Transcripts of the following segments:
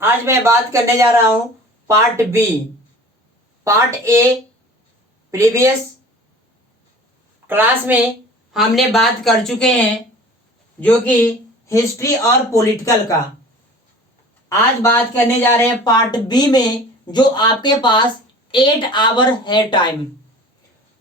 आज मैं बात करने जा रहा हूं part B. Part A previous class में हमने बात कर चुके हैं, जो कि हिस्ट्री और पॉलिटिकल का। आज बात करने जा रहे हैं पार्ट बी में, जो आपके पास 8 आवर है टाइम।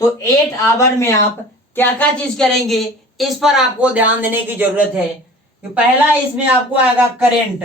तो 8 आवर में आप क्या क्या चीज करेंगे, इस पर आपको ध्यान देने की जरूरत है। पहला इसमें आपको आएगा करेंट।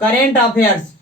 करेंट अफेयर्स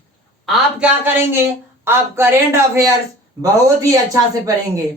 आप क्या करेंगे, आप करेंट अफेयर्स बहुत ही अच्छा से पढ़ेंगे,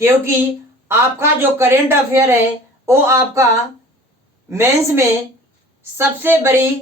क्योंकि आपका जो करेंट अफेयर है वो आपका मेंस में सबसे बड़ी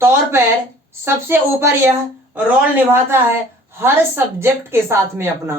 तौर पर सबसे ऊपर यह रोल निभाता है हर सब्जेक्ट के साथ में अपना।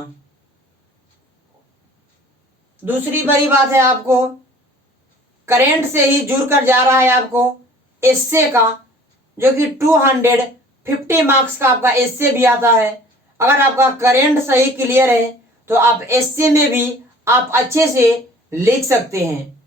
दूसरी बड़ी बात है, आपको करेंट से ही जुड़कर जा रहा है आपको एस्से का, जो कि 250 मार्क्स का आपका एस्से भी आता है। अगर आपका करेंट सही क्लियर है तो आप एस्से में भी आप अच्छे से लिख सकते हैं।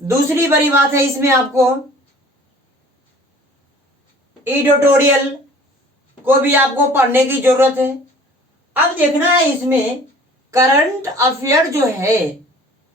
दूसरी बड़ी बात है, इसमें आपको एडिटोरियल को भी आपको पढ़ने की जरूरत है। अब देखना है इसमें करंट अफेयर जो है,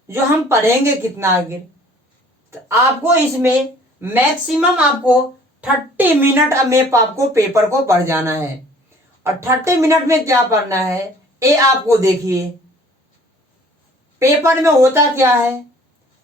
जो हम पढ़ेंगे कितना आगे, तो आपको इसमें मैक्सिमम आपको 30 मिनट में आपको पेपर को पढ़ जाना है। और 30 मिनट में क्या पढ़ना है ये आपको देखिए। पेपर में होता क्या है,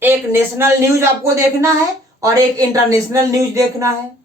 एक नेशनल न्यूज आपको देखना है और एक इंटरनेशनल न्यूज देखना है।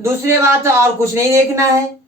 दूसरी बात और कुछ नहीं देखना है।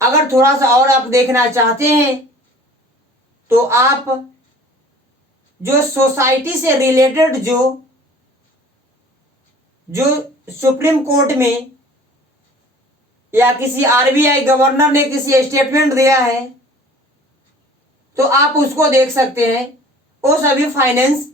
अगर थोड़ा सा और आप देखना चाहते हैं तो आप जो सोसाइटी से रिलेटेड जो सुप्रीम कोर्ट में या किसी आरबीआई गवर्नर ने किसी स्टेटमेंट दिया है तो आप उसको देख सकते हैं। वो सभी फाइनेंस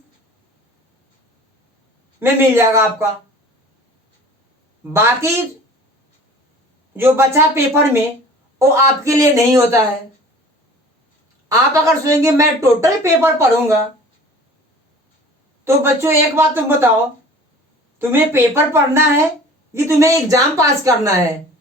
में मिल जाएगा आपका। बाकी जो बचा पेपर में वो आपके लिए नहीं होता है। आप अगर सोचेंगे मैं टोटल पेपर पढ़ूंगा, तो बच्चों एक बात तुम बताओ, तुम्हें पेपर पढ़ना है कि तुम्हें एग्जाम पास करना है?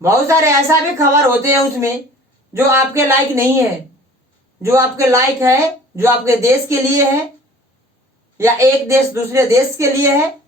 बहुत सारे ऐसा भी खबर होते हैं उसमें जो आपके लायक नहीं है। जो आपके लायक है, जो आपके देश के लिए है या एक देश दूसरे देश के लिए है,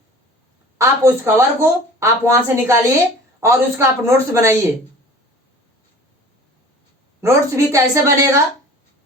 आप उस खबर को आप वहां से निकालिए और उसका आप नोट्स बनाइए। नोट्स भी कैसे बनेगा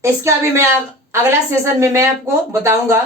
इसका भी मैं अगला सेशन में मैं आपको बताऊंगा।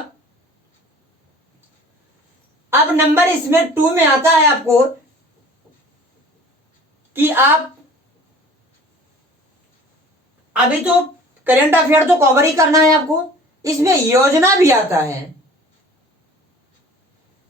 अब नंबर इसमें 2 में आता है आपको कि आप अभी तो करंट अफेयर तो कवर ही करना है आपको, इसमें योजना भी आता है।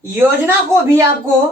योजना को भी आपको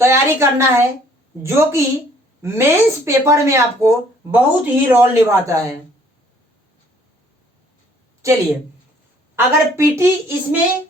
तैयारी करना है, जो कि मेंस पेपर में आपको बहुत ही रोल निभाता है। चलिए, अगर पीटी इसमें,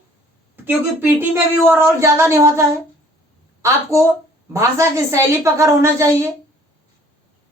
क्योंकि पीटी में भी वो रोल ज्यादा निभाता है, आपको भाषा की शैली पकड़ होना चाहिए।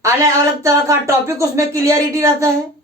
अलग अलग तरह का टॉपिक उसमें क्लियरिटी रहता है।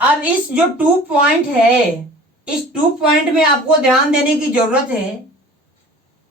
अब इस जो 2 पॉइंट है, इस 2 पॉइंट में आपको ध्यान देने की जरूरत है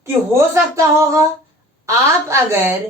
कि हो सकता होगा आप अगर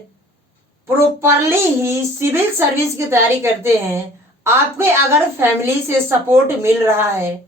प्रॉपरली ही सिविल सर्विस की तैयारी करते हैं, आपके अगर फैमिली से सपोर्ट मिल रहा है,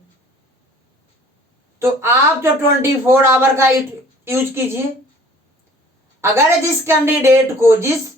तो आप तो 24 आवर का यूज कीजिए। अगर जिस कैंडिडेट को, जिस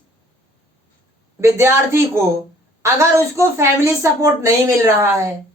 विद्यार्थी को अगर उसको फैमिली सपोर्ट नहीं मिल रहा है,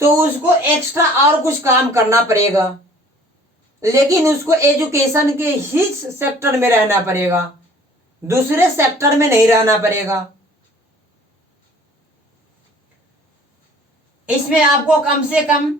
तो उसको एक्स्ट्रा और कुछ काम करना पड़ेगा, लेकिन उसको एजुकेशन के ही सेक्टर में रहना पड़ेगा, दूसरे सेक्टर में नहीं रहना पड़ेगा। इसमें आपको कम से कम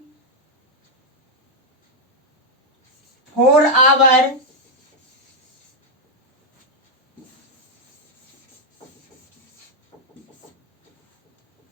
4 आवर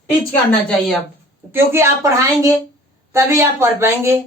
टीच करना चाहिए आप, क्योंकि आप पढ़ाएंगे तभी आप पढ़ पाएंगे।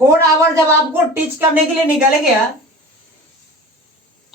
4 आवर जब आपको टीच करने के लिए निकल गया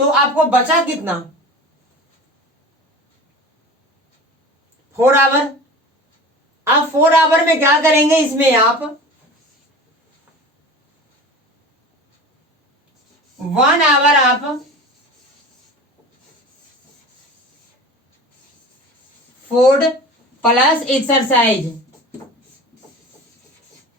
तो आपको बचा कितना? 4 आवर। अब 4 आवर में क्या करेंगे, इसमें आप 1 आवर आप फूड प्लस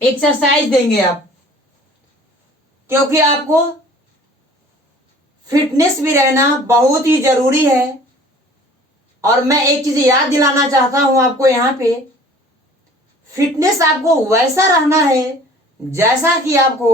एक्सरसाइज देंगे आप, क्योंकि आपको फिटनेस भी रहना बहुत ही जरूरी है। और मैं एक चीज याद दिलाना चाहता हूं आपको, यहां पे फिटनेस आपको वैसा रहना है जैसा कि आपको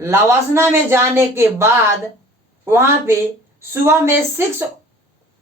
लवासना में जाने के बाद वहां पे सुबह में 6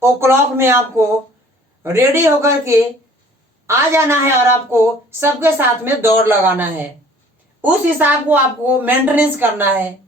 o'clock में आपको रेडी होकर के आ जाना है और आपको सबके साथ में दौड़ लगाना है। उस हिसाब को आपको मेंटेनेंस करना है,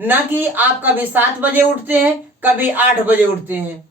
ना कि आप कभी 7 बजे उठते हैं, कभी 8 बजे उठते हैं।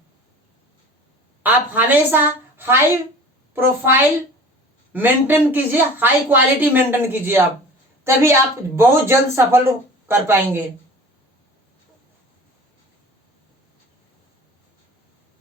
आप हमेशा हाई प्रोफाइल मेंटेन कीजिए, हाई क्वालिटी मेंटेन कीजिए आप, तभी आप बहुत जल्द सफल कर पाएंगे।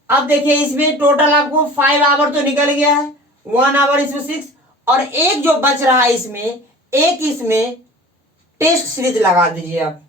अब देखिए इसमें टोटल आपको 5 आवर तो निकल गया है, 1 आवर इसमें 6, और एक जो बच रहा है इसमें, एक इसमें टेस्ट सीरीज लगा दीजिए आप।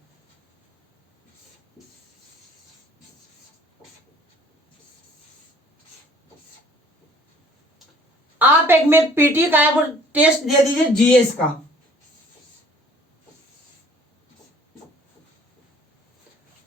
आप एक में पीटी का आपको टेस्ट दे दीजिए, जीएस का।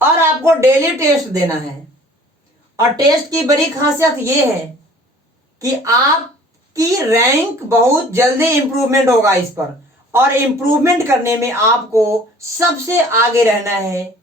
और आपको डेली टेस्ट देना है। और टेस्ट की बड़ी खासियत यह है कि आपकी रैंक बहुत जल्दी इंप्रूवमेंट होगा इस पर, और इंप्रूवमेंट करने में आपको सबसे आगे रहना है।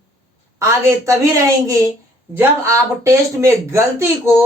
आगे तभी रहेंगे जब आप टेस्ट में गलती को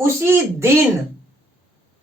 उसी दिन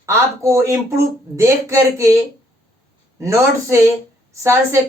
आपको इंप्रूव देख करके, नोट से, सर से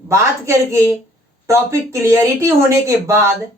बात करके, टॉपिक क्लियरिटी होने के बाद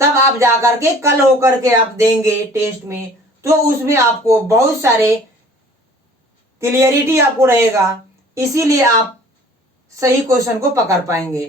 तब आप जाकर के कल होकर के आप देंगे टेस्ट में, तो उसमें आपको बहुत सारे क्लियरिटी आपको रहेगा, इसीलिए आप सही क्वेश्चन को पकड़ पाएंगे।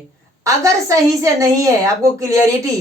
अगर सही से नहीं है आपको क्लियरिटी,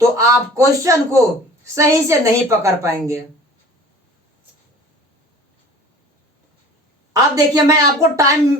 तो आप क्वेश्चन को सही से नहीं पकड़ पाएंगे। अब देखिए मैं आपको टाइम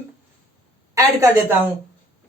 ऐड कर देता हूं।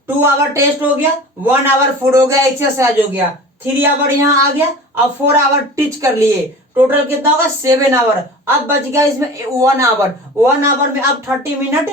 2 आवर टेस्ट हो गया, 1 आवर फूड हो गया, एक्सरसाइज हो गया, 3 आवर यहां आ गया, अब 4 आवर टीच कर लिए, टोटल कितना होगा 7 आवर। अब बच गया इसमें 1 आवर। 1 आवर में आप 30 मिनट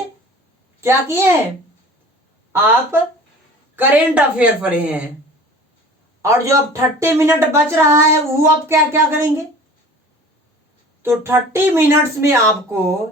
क्या किए हैं, आप करेंट अफेयर पढ़े हैं। और जो अब 30 मिनट बच रहा है वो आप क्या क्या करेंगे, तो 30 मिनट्स में आपको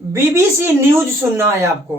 बीबीसी न्यूज सुनना है आपको।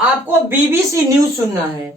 आपको बीबीसी न्यूज सुनना है।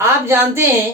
आप जानते हैं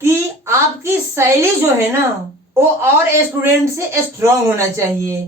कि आपकी शैली जो है ना, वो और स्टूडेंट से स्ट्रांग होना चाहिए,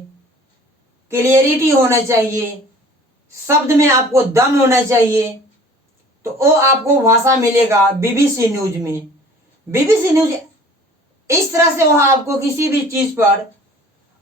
क्लियरिटी होना चाहिए, शब्द में आपको दम होना चाहिए, तो वो आपको भाषा मिलेगा बीबीसी न्यूज में। बीबीसी न्यूज इस तरह से वह आपको किसी भी चीज पर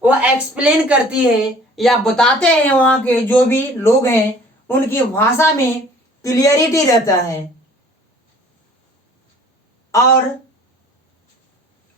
वह एक्सप्लेन करती है या बताते हैं, वहां के जो भी लोग हैं उनकी भाषा में क्लियरिटी रहता है। और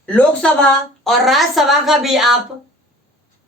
लोकसभा और राज्यसभा का भी आप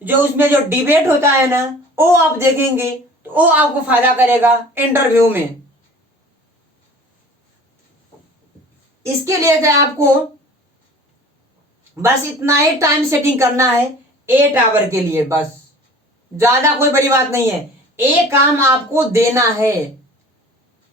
जो उसमें जो डिबेट होता है ना, वो आप देखेंगे तो वो आपको फायदा करेगा इंटरव्यू में। इसके लिए तो आपको बस इतना ही टाइम सेटिंग करना है 8 आवर के लिए, बस ज्यादा कोई बड़ी बात नहीं है। एक काम आपको देना है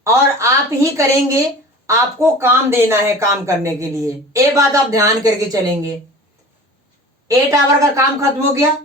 और आप ही करेंगे, आपको काम देना है काम करने के लिए, ये बात आप ध्यान करके चलेंगे। 8 आवर का काम खत्म हो गया।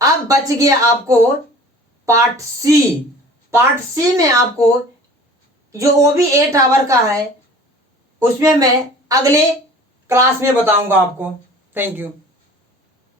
अब बच गया आपको पार्ट सी। पार्ट सी में आपको जो वो भी 8 आवर का है, उसमें मैं अगले क्लास में बताऊंगा आपको। Thank you.